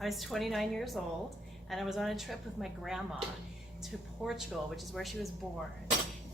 I was 29 years old, and I was on a trip with my grandma to Portugal, which is where she was born.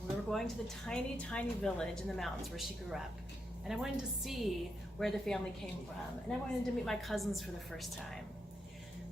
We were going to the tiny, tiny village in the mountains where she grew up. And I wanted to see where the family came from, and I wanted to meet my cousins for the first time.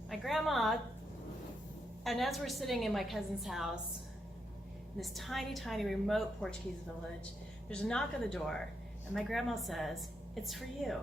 My grandma, and as we're sitting in my cousin's house, in this tiny, tiny remote Portuguese village, there's a knock on the door, and my grandma says, "It's for you."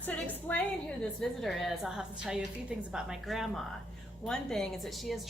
So to explain who this visitor is, I'll have to tell you a few things about my grandma. One thing is that she has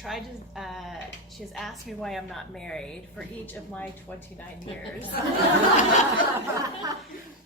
asked me why I'm not married for each of my 29 years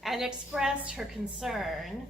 and expressed her concern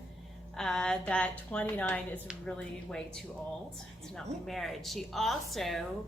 that 29 is really way too old to not be married. She also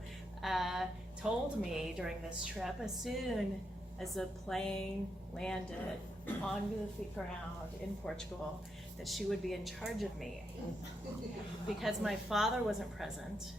told me during this trip, as soon as the plane landed on the ground in Portugal, that she would be in charge of me because my father wasn't present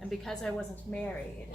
and because I wasn't married,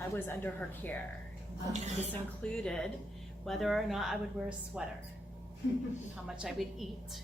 I was under her care. This included whether or not I would wear a sweater, how much I would eat,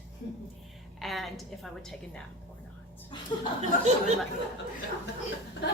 and if I would take a nap or not. She would let me know.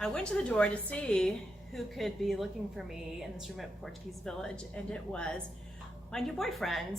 I went to the door to see who could be looking for me in this remote Portuguese village, and it was my new boyfriend.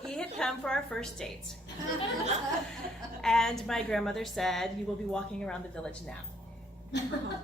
He had come for our first date. And my grandmother said, "You will be walking around the village now."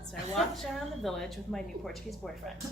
So I walked around the village with my new Portuguese boyfriend.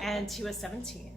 And he was 17.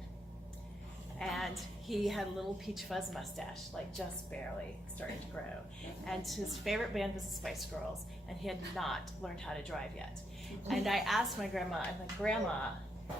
And he had a little peach fuzz mustache, like just barely starting to grow. And his favorite band was the Spice Girls, and he had not learned how to drive yet. And I asked my grandma, I'm like, "Grandma,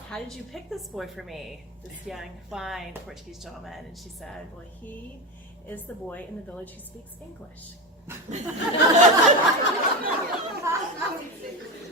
how did you pick this boy for me, this young, fine Portuguese gentleman?" And she said, "Well, he is the boy in the village who speaks English."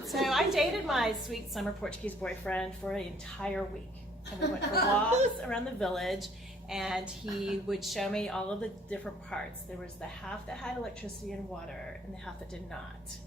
So I dated my sweet summer Portuguese boyfriend for an entire week. And we went for walks around the village, and he would show me all of the different parts. There was the half that had electricity and water, and the half that did not.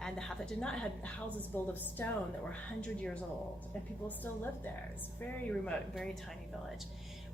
And the half that did not had houses built of stone that were 100 years old, and people still lived there. It's a very remote, very tiny village.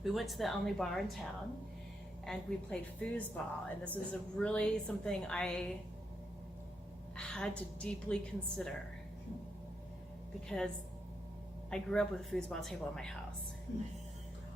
We went to the only bar in town, and we played foosball, and this was really something I had to deeply consider, because I grew up with a foosball table at my house.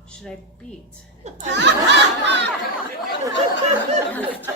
Should I beat this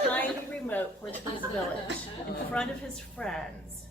tiny, remote Portuguese village in front of his friends?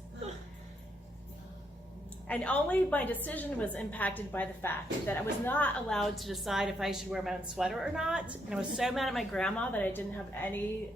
And only my decision was impacted by the fact that I was not allowed to decide if I should wear my own sweater or not. And I was so mad at my grandma that I didn't have any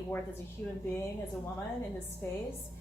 worth as a human being, as a woman in this space.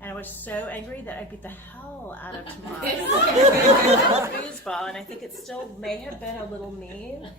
And I was so angry that I beat the hell out of Tomas foosball, and I think it still may have been a little mean,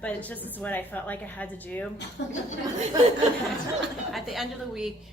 but it just is what I felt like I had to do. At the end of the week,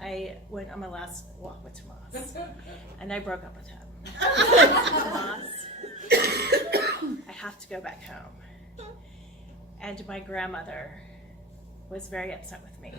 I went on my last walk with Tomas, and I broke up with him. Tomas, I have to go back home. And my grandmother was very upset with me.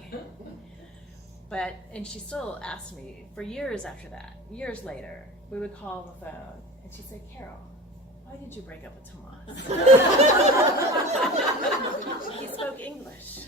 And she still asked me for years after that, years later, we would call on the phone, and she'd say, "Carol, why did you break up with Tomas?" He spoke English.